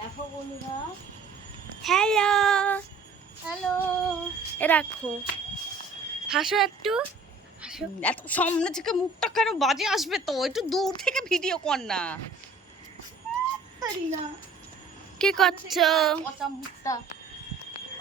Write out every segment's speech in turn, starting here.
দেখো বন্ধুরা, hello hello. রাখো, হাসো একটু, হাসো। এত সামনে থেকে মুখটা কেন বাজে আসবে? তো একটু দূর থেকে ভিডিও কর না। কি করছো? পচা মুখটা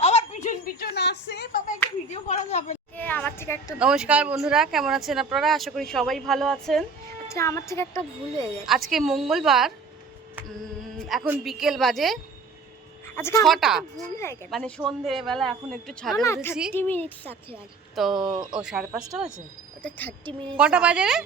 আবার পিছন পিছন আসে, বাবা একটা ভিডিও করা যাবে না। আমার থেকে একটা নমস্কার বন্ধুরা, কেমন আছেন আপনারা? আশা করি সবাই ভালো আছেন। আচ্ছা, আমার থেকে একটা ভুল হয়ে গেছে। আজকে মঙ্গলবার, এখন বিকেল বাজে আজকে আমার 6টা, থেকে ভুল হয়ে গেছে। মানে সন্ধেবেলা। এখন একটু ছাদে না, উঠেছি 30 মিনিটস আছে আর। তো। ও 5:30 বাজে? ওটা 30 মিনিটস। কটা বাজে রে?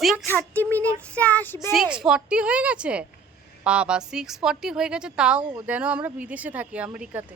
30 মিনিটসে আসবে। 6:40 হয়ে গেছে বাবা, 6:40 হয়ে গেছে। তাও যেন আমরা বিদেশে থাকি, আমেরিকাতে।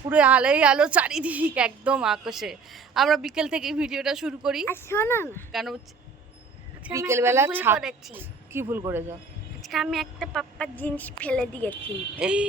পুরো আলোয় আলো চারিদিক, একদম আকাশে। আমরা বিকেল থেকে ভিডিওটা শুরু করি। আর শোনো না, কেন আজকে আমি বিকেল একটা বেলা ভুল ছাদ? করেছি। কি ভুল করে যাও? আজকে আমি একটা পাপ্পার জিনিস ফেলে দিয়েছি। এই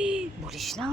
বলিস না,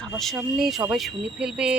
সবার সামনে সবাই শুনে ফেলবে।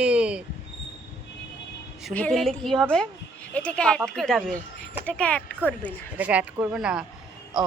শুনে ফেলে ফেললে কি দিয়েছি। হবে? এটাকে পাপা অ্যাড পিটাবে। এটাকে অ্যাড করবে না। এটাকে অ্যাড করবে না। ও,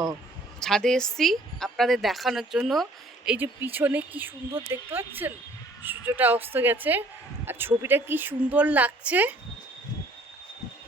ছাদে এসছি আপনাদের দেখানোর জন্য। এই যে পিছনে কি সুন্দর দেখতে পাচ্ছেন, সূর্যটা অস্ত গেছে আর ছবিটা কি সুন্দর লাগছে।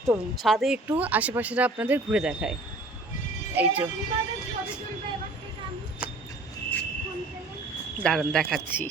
তো ছাদে একটু আশেপাশেটা আপনাদের ঘুরে দেখায়। এই যে দাঁড়ান দেখাচ্ছি,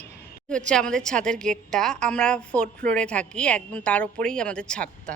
হচ্ছে আমাদের ছাদের গেটটা। আমরা 4th ফ্লোরে থাকি, একদম তার উপরেই আমাদের ছাদটা।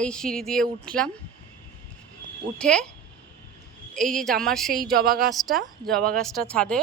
এই সিঁড়ি দিয়ে উঠলাম, উঠে এই যে আমার সেই জবা গাছটা ছাদে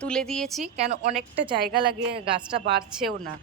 তুলে দিয়েছি। কেন, অনেকটা জায়গা লাগে, গাছটা বাড়ছেও না,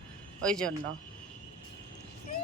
ওই জন্য।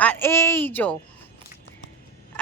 আর এই যে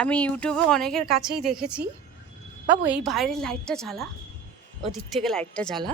আমি ইউটিউবে অনেকের কাছেই দেখেছি, বাবু এই বাইরের লাইটটা জ্বালা, ওই দিক থেকে লাইটটা জ্বালা।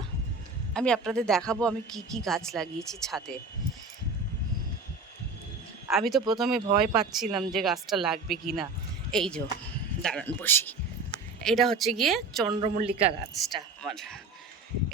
আমি আপনাদের দেখাবো আমি কি কি গাছ লাগিয়েছি ছাদে। আমি তো প্রথমে ভয় পাচ্ছিলাম যে গাছটা লাগবে কি না। এই যে দাঁড়ান বসি, এটা হচ্ছে গিয়ে চন্দ্রমল্লিকা গাছটা আমার।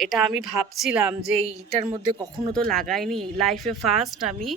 এটা আমি ভাবছিলাম যে এইটার মধ্যে কখনো তো লাগাইনি, লাইফে ফার্স্ট আমি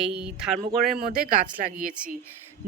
এই থার্মোকলের মধ্যে গাছ লাগিয়েছি।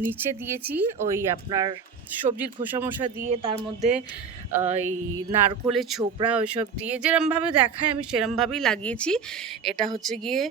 নিচে দিয়েছি ওই আপনার সবজির খোসা মোসা দিয়ে, তার মধ্যে এই নারকোলের ছোবড়া ওইসব দিয়ে, যেরমভাবে দেখায় আমি সেরমভাবেই লাগিয়েছি। এটা হচ্ছে গিয়ে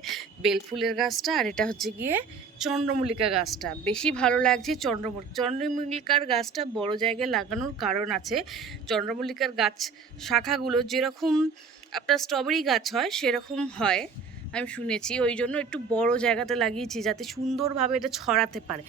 বেলফুলের গাছটা, আর এটা হচ্ছে গিয়ে চন্দ্রমল্লিকা গাছটা। বেশি ভালো লাগছে চন্দ্রমল্লিকার গাছটা বড় জায়গায় লাগানোর কারণ আছে। চন্দ্রমল্লিকার গাছ শাখাগুলো যেরকম আপনার স্ট্রবেরি গাছ হয় সেরকম হয় আমি শুনেছি, ওই জন্য একটু বড় জায়গাতে লাগিয়েছি যাতে সুন্দরভাবে এটা ছড়াতে পারে।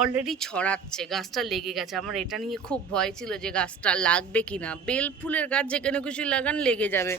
অলরেডি ছড়াচ্ছে, গাছটা লেগে গেছে। আমার এটা নিয়ে খুব ভয় ছিল যে গাছটা লাগবে কি না। বেল ফুলের গাছ যেখানে খুশি লাগান লেগে যাবে।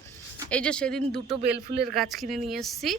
এই যে সেদিন 2টো বেল ফুলের গাছ কিনে নিয়ে এসেছি,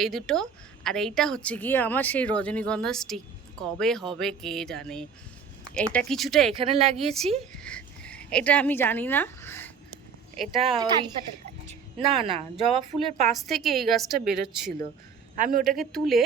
এই 2টো। আর এইটা হচ্ছে গিয়ে আমার সেই রজনীগন্ধা স্টিক, কবে হবে কে জানে। এইটা কিছুটা এখানে লাগিয়েছি, এটা আমি জানি না। এটা ওই না না, জবা ফুলের পাশ থেকে এই গাছটা বেরোচ্ছিল, আমি ওটাকে তুলে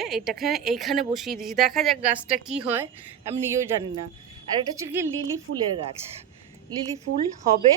এইখানে বসিয়ে দিয়েছি। দেখা যাক গাছটা কি হয়, আমি নিজেও জানি না। আর এটা হচ্ছে কি লিলি ফুলের গাছ, লিলি ফুল হবে,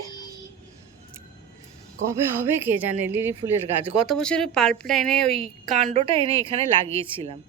কবে হবে কে জানে। লিলি ফুলের গাছ গত বছরের পাল্পটা এনে, ওই কাণ্ডটা এনে এখানে লাগিয়েছিলাম।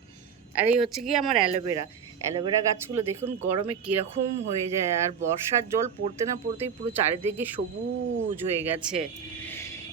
আর এই হচ্ছে কি আমার অ্যালোভেরা গাছগুলো দেখুন গরমে কীরকম হয়ে যায়, আর বর্ষার জল পড়তে না পড়তেই পুরো চারিদিকে সবুজ হয়ে গেছে।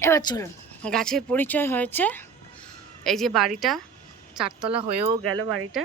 এবার চলুন, গাছের পরিচয় হয়েছে। এই যে বাড়িটা 4তলা হয়েও গেল বাড়িটা।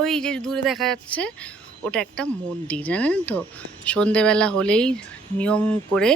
ওই যে দূরে দেখা যাচ্ছে ওটা একটা মন্দির, জানেন তো। সন্ধেবেলা হলেই নিয়ম করে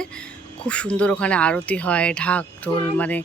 খুব সুন্দর ওখানে আরতি হয়, ঢাক ঢোল মানে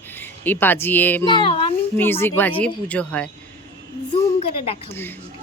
এই বাজিয়ে, মিউজিক বাজিয়ে পুজো হয়। জুম করে দেখাবো,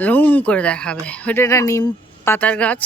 রুম করে দেখাবে। ওইটা একটা নিম পাতার গাছ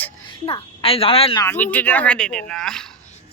না আরে দাঁড়া না, আমি দেখা দিতে না।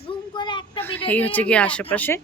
জুম করে একটা ভিডিও। এই হচ্ছে গিয়ে আশেপাশে,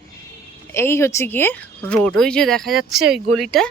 এই হচ্ছে গিয়ে রোড, ওই যে দেখা যাচ্ছে ওই গলিটা,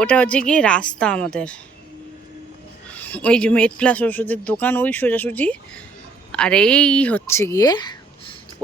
ওটা হচ্ছে গিয়ে রাস্তা আমাদের। ওই যে মেড প্লাস ওষুধের দোকান ওই সোজাসুজি। আর এই হচ্ছে গিয়ে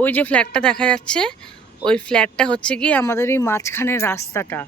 ওই যে ফ্ল্যাটটা দেখা যাচ্ছে, ওই ফ্ল্যাটটা হচ্ছে গিয়ে আমাদের এই মাঝখানের রাস্তাটা।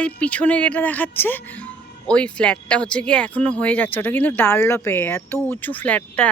এই পিছনে যেটা দেখাচ্ছে ওই ফ্ল্যাটটা হচ্ছে গিয়ে এখনো হয়ে যাচ্ছে, ওটা কিন্তু ডানলপে। এত উঁচু ফ্ল্যাটটা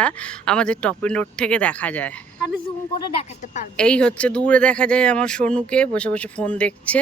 আমাদের টপিন রোড থেকে দেখা যায়। আমি জুম করে দেখাতে পারবো। এই হচ্ছে দূরে দেখা যায় আমার সোনুকে বসে বসে ফোন দেখছে।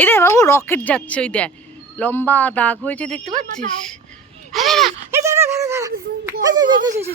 এই দে বাবু, রকেট যাচ্ছে, ওই দেখ লম্বা দাগ হয়েছে দেখতে পাচ্ছিস?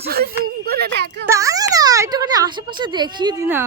জুম করে দেখাবো। দাঁড়া না, একটুখানি আশেপাশে দেখিয়ে দি না।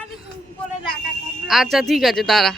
আমি জুম করে দেখাবো। আচ্ছা ঠিক আছে, দাঁড়া।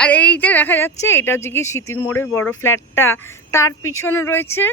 আর এইটা দেখা যাচ্ছে, এটা হচ্ছে কি শীতিন মোড়ের বড় ফ্ল্যাটটা, তার পিছনে রয়েছে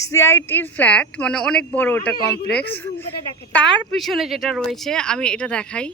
সিআইটির ফ্ল্যাট, মানে অনেক বড় ওটা কমপ্লেক্স। জুম করে দেখাতে। তার পিছনে যেটা রয়েছে, আমি এটা দেখাই,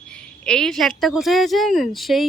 এই ফ্ল্যাটটা কোথায় আছে জানেন? সেই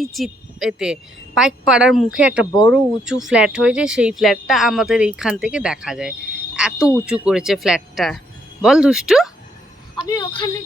এতে পাইকপাড়ার মুখে একটা বড় উঁচু ফ্ল্যাট হয়েছে, সেই ফ্ল্যাটটা আমাদের এইখান থেকে দেখা যায়। এত উঁচু করেছে ফ্ল্যাটটা, বল দুষ্টু। আমি ওখানে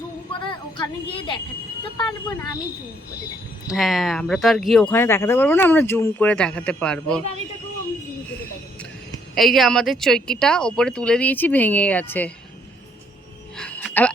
জুম করে ওখানে গিয়ে দেখাতে পারবো না, আমি জুম করে দেখাবো। হ্যাঁ, আমরা তো আর গিয়ে ওখানে দেখাতে পারবো না, আমরা জুম করে দেখাতে পারবো। এই বাড়িটাকেও আমি জুম করে দেখাবো। এই যে আমাদের চৌকিটা ওপরে তুলে দিয়েছি, ভেঙে গেছে।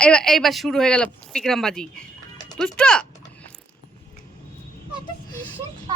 এবার এইবার শুরু হয়ে গেল পিকরামবাজি। দুষ্ট,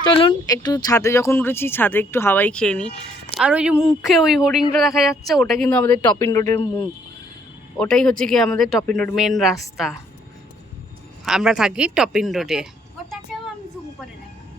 চলুন একটু ছাদে, যখন উঠেছি ছাদে একটু হাওয়াই খেয়ে নিই। আর ওই যে মুখে ওই হোর্ডিংটা দেখা যাচ্ছে, ওটা কিন্তু আমাদের টপিন রোডের মুখ। ওটাই হচ্ছে কি আমাদের টপিন রোড মেন রাস্তা। আমরা থাকি টপিন রোডে। ওটাকেও আমি জুম করে দেখাবো।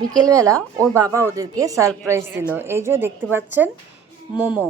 বিকেলবেলা ওর বাবা ওদেরকে সারপ্রাইজ দিল। এই যে দেখতে পাচ্ছেন মোমো।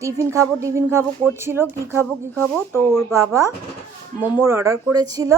টিফিন খাবো করছিল, কি খাবো, তো ওর বাবা মোমোর অর্ডার করেছিল।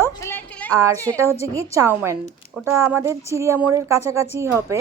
আর সেটা হচ্ছে কি চাউমিন। ওটা আমাদের চিড়িয়া মোড়ের কাছাকাছি হবে,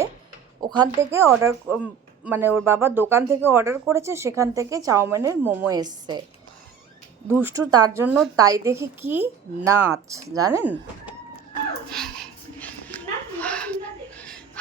ওখান থেকে অর্ডার, মানে ওর বাবা দোকান থেকে অর্ডার করেছে, সেখান থেকে চাউমিনের মোমো এসছে। দুষ্টু তার জন্য তাই দেখে কি নাচ জানেন,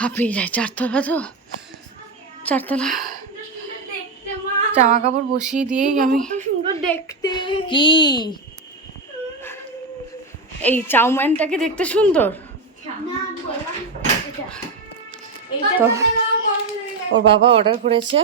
হাঁপিয়ে যায়। চারতলা তো, চারতলা জামা কাপড় বসিয়ে দিয়েই আমি, সুন্দর দেখতে। কি এই চাউমিনটাকে দেখতে সুন্দর তো ওর বাবা অর্ডার করেছে।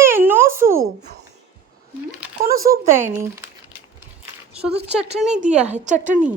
এই নো স্যুপ, কোনো স্যুপ দেয়নি, শুধু চাটনি দিয়া হয়, চাটনি।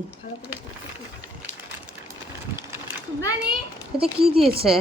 এটা কি দিয়েছে?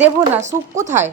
দেবো না, স্যুপ কোথায়?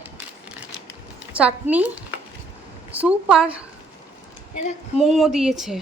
চাটনি, স্যুপ আর মোমো দিয়েছে।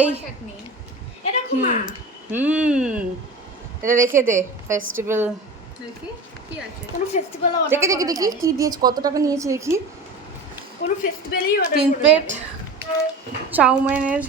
এই এটা রেখে দে, ফেস্টিভ্যাল কোনো ফেস্টিভ্যালে দেখি দেখি কি দিয়েছে, কত টাকা নিয়েছে দেখি। কোনো ফেস্টিভ্যালেই 3 প্লেট চাউমিনের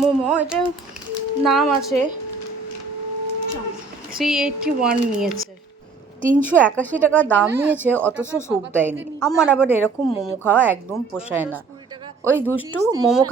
মোমো, এটা নাম আছে 381 নিয়েছে, 381 টাকা দাম নিয়েছে, অথচ স্যুপ দেয়নি। আমার আবার এরকম মোমো খাওয়া একদম পোষায় না। ওই দুষ্টু মোমো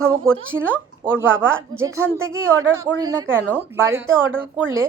খাবো করছিল। ওর বাবা যেখান থেকেই অর্ডার করি না কেন, বাড়িতে অর্ডার করলে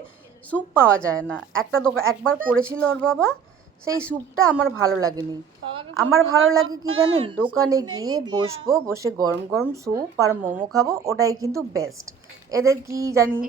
স্যুপ পাওয়া যায় না। একবার করেছিল ওর বাবা, সেই স্যুপটা আমার ভালো লাগেনি। আমার ভালো লাগে কি জানেন, দোকানে গিয়ে বসবো, বসে গরম গরম স্যুপ আর মোমো খাবো, ওটাই কিন্তু বেস্ট। এদের কি জানি,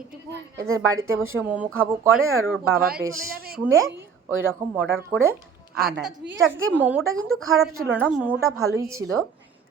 এদের বাড়িতে বসে মোমো খাবো করে, আর ওর বাবা বেশ শুনে ওই রকম অর্ডার করে আনায়। যাকে মোমোটা কিন্তু খারাপ ছিল না, মোমোটা ভালোই ছিল।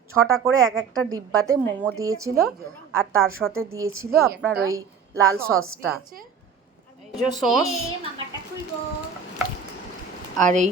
6টা করে একটা ডিব্বাতে মোমো দিয়েছিল, আর তার সাথে দিয়েছিল আপনার ওই লাল সসটা, সস। আর এই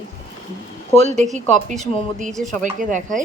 খোল দেখি কপিস মোমো দিয়েছে, সবাইকে দেখাই।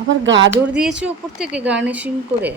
আবার গাজর দিয়েছে উপর থেকে গার্নিশিং করে।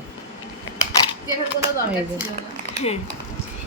হ্যাঁ,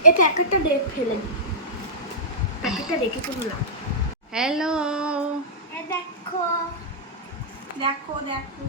এই প্যাকেটটা দেখ ফেলে দিই। প্যাকেটটা দেখে কোনো লাভ। হ্যালো, দেখো দেখো দেখো,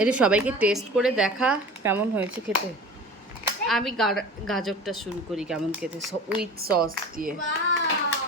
এটা সবাইকে টেস্ট করে দেখা কেমন হয়েছে খেতে। আমি গাজরটা শুরু করি কেমন খেতে, উইথ সস দিয়ে।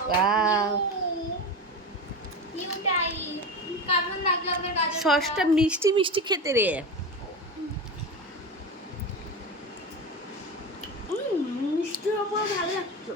ওয়াও, সসটা মিষ্টি মিষ্টি খেতে রে। মিষ্টির ওপর ভালো লাগতো।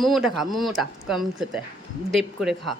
মোমোটা কেমন খেতে, ডিপ করে খা,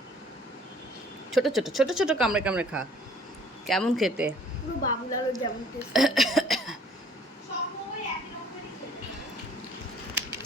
ছোট ছোট ছোট ছোট কামড়ে কামড়ে খা, কেমন খেতে। পুরো বাবুলালের যেমন টেস্ট।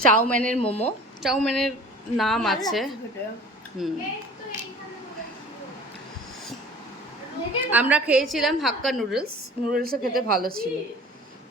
চাউমিনের মোমো, চাউমিনের নাম আছে। আমরা খেয়েছিলাম হাক্কা নুডলসও খেতে ভালো ছিল।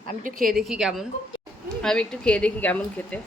আমি একটু খেয়ে দেখি কেমন খেতে।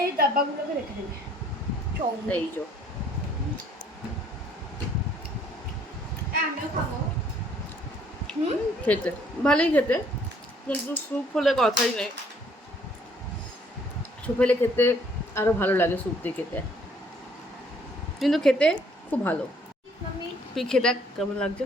এই ডাব্বাগুলোকে রেখে দেবে। এই যে খেতে ভালোই খেতে, কিন্তু স্যুপ হলে কথাই নেই। স্যুপ হলে খেতে আরো ভালো লাগে, স্যুপ দিয়ে খেতে, কিন্তু খেতে খুব ভালো। তুই খেয়ে দেখ কেমন লাগছে।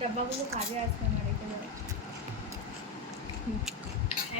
ডাব্বাগুলো কাজে আসবে না, রেখে দেবে।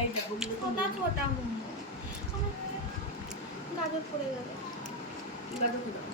এই ডাব্বাগুলো ছোটা ছোটা মোমো, গাজর পড়ে গেল। গাজর কোথায়?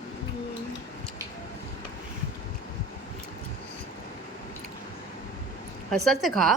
আস্তে আস্তে খা।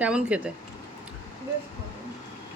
কেমন খেতে? বেশ ভালো।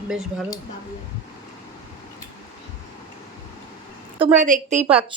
বেশ ভালো। বাবলা। তোমরা দেখতেই পাচ্ছ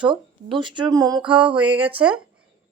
দুষ্টুর মোমো খাওয়া হয়ে গেছে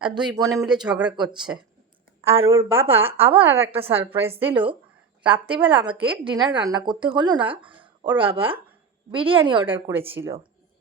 আর দুই বোনে মিলে ঝগড়া করছে। আর ওর বাবা আবার আর একটা সারপ্রাইজ দিল। রাত্রিবেলা আমাকে ডিনার রান্না করতে হলো না, ওর বাবা বিরিয়ানি অর্ডার করেছিল।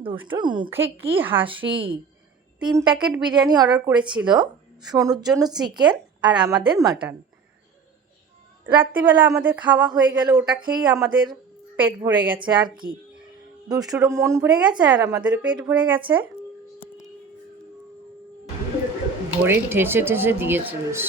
দুষ্টুর মুখে কি হাসি! 3 প্যাকেট বিরিয়ানি অর্ডার করেছিল, সোনুর জন্য চিকেন আর আমাদের মাটন। রাত্রিবেলা আমাদের খাওয়া হয়ে গেল, ওটা খেয়েই আমাদের পেট ভরে গেছে। আর কি, দুষ্টুরও মন ভরে গেছে আর আমাদেরও পেট ভরে গেছে। ভরে ঠেসে ঠেসে দিয়েছিস।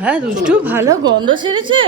হ্যাঁ দুষ্টু, ভালো গন্ধ ছেড়েছে।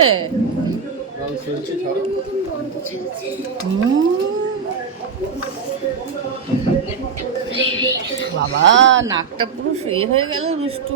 বাবা নাকটা পুরো শুয়ে হয়ে গেল দুষ্টু।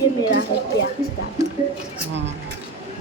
ये मेरा है प्याज का।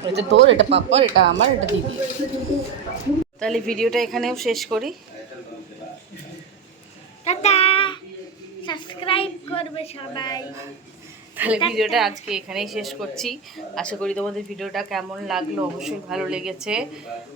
এটা তোর, এটা পাপার, এটা আমার, এটা দিদি। তাহলে ভিডিওটা এখানেও শেষ করি। টাটা, সাবস্ক্রাইব করবে সবাই। তাহলে ভিডিওটা আজকে এখানেই শেষ করছি। আশা করি তোমাদের ভিডিওটা কেমন লাগলো, অবশ্যই ভালো লেগেছে।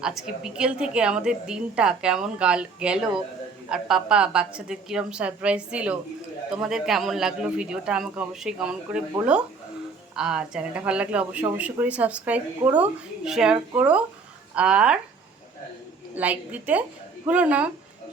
আজকে বিকেল থেকে আমাদের দিনটা কেমন গেল, আর পাপা বাচ্চাদের কীরকম সারপ্রাইজ দিল, তোমাদের কেমন লাগলো ভিডিওটা আমাকে অবশ্যই কমেন্ট করে বলো। আর চ্যানেলটা ভালো লাগলে অবশ্যই করে সাবস্ক্রাইব করো, শেয়ার করো আর লাইক দিতে ভুলো না।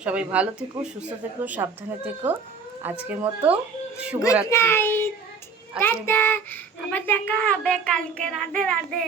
সবাই ভালো থেকো, সুস্থ থেকো, সাবধানে থেকো। আজকের মতো শুভরাত্রি। টাটা, আবার দেখা হবে কালকে। রাধে রাধে।